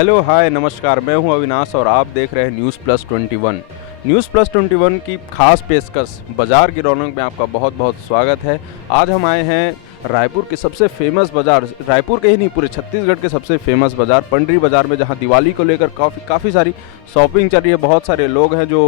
Hello hi नमस्कार, मैं हूं अविनाश और आप देख रहे हैं न्यूज़ प्लस 21। न्यूज़ प्लस 21 की खास पेशकश बाज़ार की रौनक में आपका बहुत बहुत स्वागत है। आज हम आए हैं रायपुर के सबसे फेमस बाज़ार, रायपुर के ही नहीं पूरे छत्तीसगढ़ के सबसे फेमस बाज़ार पंडरी बाज़ार में, जहां दिवाली को लेकर काफ़ी सारी शॉपिंग चल रही है। बहुत सारे लोग हैं जो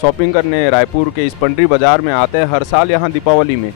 शॉपिंग करने रायपुर के इस पंडरी बाज़ार में आते हैं। हर साल यहाँ दीपावली में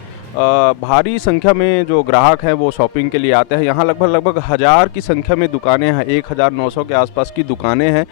भारी संख्या में जो ग्राहक हैं वो शॉपिंग के लिए आते हैं। यहाँ लगभग 1000 की संख्या में दुकानें हैं, 1900 के आसपास की दुकानें हैं।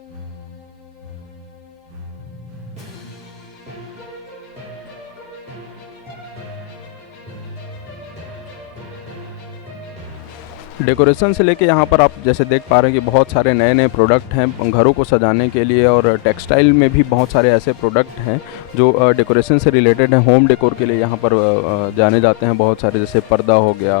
डेकोरेशन से लेके यहाँ पर आप जैसे देख पा रहे हैं कि बहुत सारे नए नए प्रोडक्ट हैं घरों को सजाने के लिए, और टेक्सटाइल में भी बहुत सारे ऐसे प्रोडक्ट हैं जो डेकोरेशन से रिलेटेड हैं। होम डेकोर के लिए यहाँ पर जाने जाते हैं बहुत सारे, जैसे पर्दा हो गया,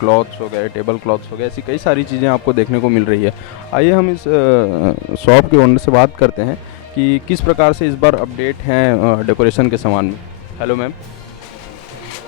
क्लॉथ्स हो गए, टेबल क्लॉथ्स हो गए, ऐसी कई सारी चीज़ें आपको देखने को मिल रही है। आइए हम इस शॉप के ओनर से बात करते हैं कि किस प्रकार से इस बार अपडेट हैं डेकोरेशन के सामान में। Hello ma'am.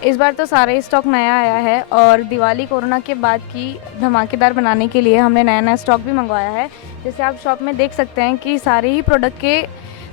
इस बार तो सारा ही स्टॉक नया आया है और दिवाली कोरोना के बाद की धमाकेदार बनाने के लिए हमने नया नया स्टॉक भी मंगवाया है। जैसे आप शॉप में देख सकते हैं कि सारे ही प्रोडक्ट के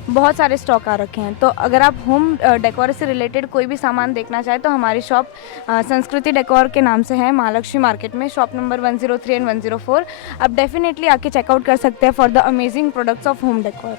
बहुत सारे स्टॉक आ रखे हैं। तो अगर आप होम डेकोर से रिलेटेड कोई भी सामान देखना चाहें तो हमारी शॉप संस्कृति डेकोर के नाम से है, महालक्ष्मी मार्केट में, शॉप नंबर 103 एंड 104। आप डेफिनेटली आके चेकआउट कर सकते हैं for the amazing products of home decor.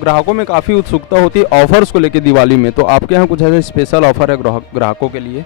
ग्राहकों में काफ़ी उत्सुकता होती है ऑफर्स को लेकर दिवाली में, तो आपके यहाँ कुछ ऐसे स्पेशल ऑफर है ग्राहकों के लिए?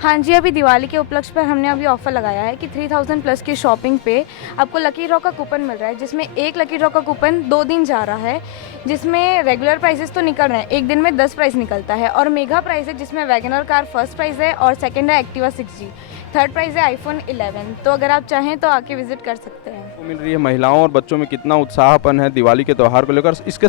हाँ जी, अभी दिवाली के उपलक्ष्य पर हमने अभी ऑफर लगाया है कि 3000 प्लस की शॉपिंग पे आपको लकी ड्रॉ का कूपन मिल रहा है, जिसमें एक लकी ड्रॉ का कूपन 2 दिन जा रहा है, जिसमें रेगुलर प्राइसेस तो निकल रहे हैं, एक दिन में 10 प्राइस निकलता है, और मेगा प्राइस है जिसमें वैगनर कार फर्स्ट प्राइस है और सेकंड है एक्टिवा 6G, थर्ड प्राइस है आईफोन 11। तो अगर आप चाहें तो आके विजिट कर सकते हैं। मिल रही है महिलाओं और बच्चों में कितना उत्साहपन है दिवाली के त्यौहार को लेकर। इसके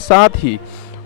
साथ ही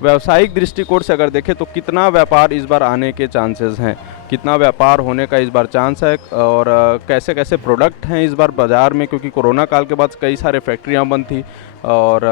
व्यावसायिक दृष्टिकोण से अगर देखें तो कितना व्यापार इस बार आने के चांसेस हैं, कितना व्यापार होने का इस बार चांस है, और कैसे कैसे प्रोडक्ट हैं इस बार बाज़ार में, क्योंकि कोरोना काल के बाद कई सारे फैक्ट्रियां बंद थी, और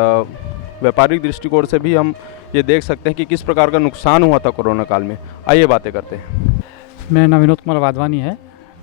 व्यापारिक दृष्टिकोण से भी हम ये देख सकते हैं कि किस प्रकार का नुकसान हुआ था कोरोना काल में। आइए बातें करते हैं। मेरा नाम विनोद कुमार वाधवानी है।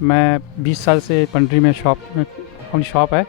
मैं 20 साल से पंडरी में अपनी शॉप है।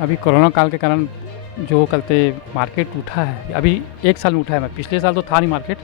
अभी कोरोना काल के कारण जो कहते मार्केट उठा है, अभी 1 साल में उठा है। मैं पिछले साल तो था नहीं मार्केट,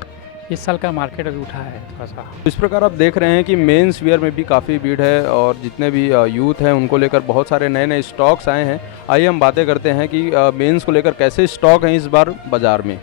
इस साल का मार्केट अभी उठा है थोड़ा सा। इस प्रकार आप देख रहे हैं कि मेंस वेयर में भी काफ़ी भीड़ है, और जितने भी यूथ हैं उनको लेकर बहुत सारे नए नए स्टॉक्स आए हैं। आइए हम बातें करते हैं कि मेंस को लेकर कैसे स्टॉक हैं इस बार बाज़ार में।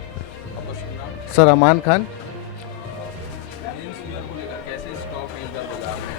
सर अमान खान।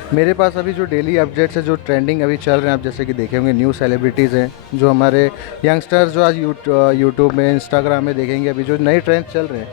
मेरे पास अभी जो डेली अपडेट्स है, जो ट्रेंडिंग अभी चल रहे हैं, आप जैसे कि देखे होंगे, न्यू सेलिब्रिटीज़ हैं, जो हमारे यंगस्टर्स जो आज यूट्यूब में, इंस्टाग्राम में देखेंगे, अभी जो नए ट्रेंड्स चल रहे हैं,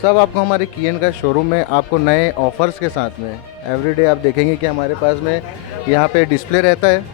सब आपको हमारे कियन का शोरूम में आपको नए ऑफ़र्स के साथ में एवरीडे आप देखेंगे कि हमारे पास में यहाँ पे डिस्प्ले रहता है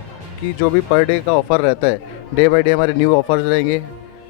कि जो भी पर डे का ऑफ़र रहता है, डे बाई डे हमारे न्यू ऑफ़र्स रहेंगे,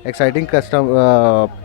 एक्साइटिंग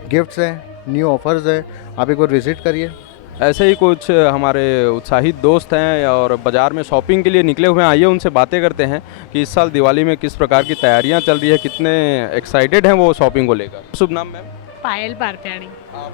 गिफ्ट्स हैं, न्यू ऑफ़र्स हैं। आप एक बार विज़िट करिए। ऐसे ही कुछ हमारे उत्साहित दोस्त हैं और बाज़ार में शॉपिंग के लिए निकले हुए हैं। आइए उनसे बातें करते हैं कि इस साल दिवाली में किस प्रकार की तैयारियां चल रही है, कितने एक्साइटेड हैं वो शॉपिंग को लेकर। शुभ नाम मैम? पायल पारत्याणी। आप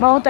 बहुत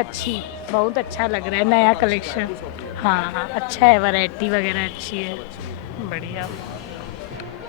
अच्छा लग रहा है, नया कलेक्शन। हाँ, अच्छा है, वैरायटी वगैरह अच्छी है, बढ़िया।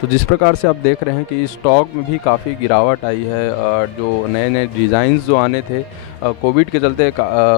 तो जिस प्रकार से आप देख रहे हैं कि स्टॉक में भी काफ़ी गिरावट आई है, जो नए नए डिज़ाइंस जो आने थे कोविड के चलते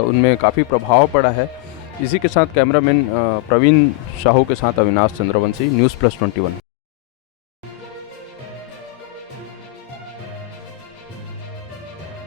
उनमें काफ़ी प्रभाव पड़ा है। इसी के साथ कैमरामैन प्रवीण साहू के साथ अविनाश चंद्रवंशी, न्यूज़ प्लस 21।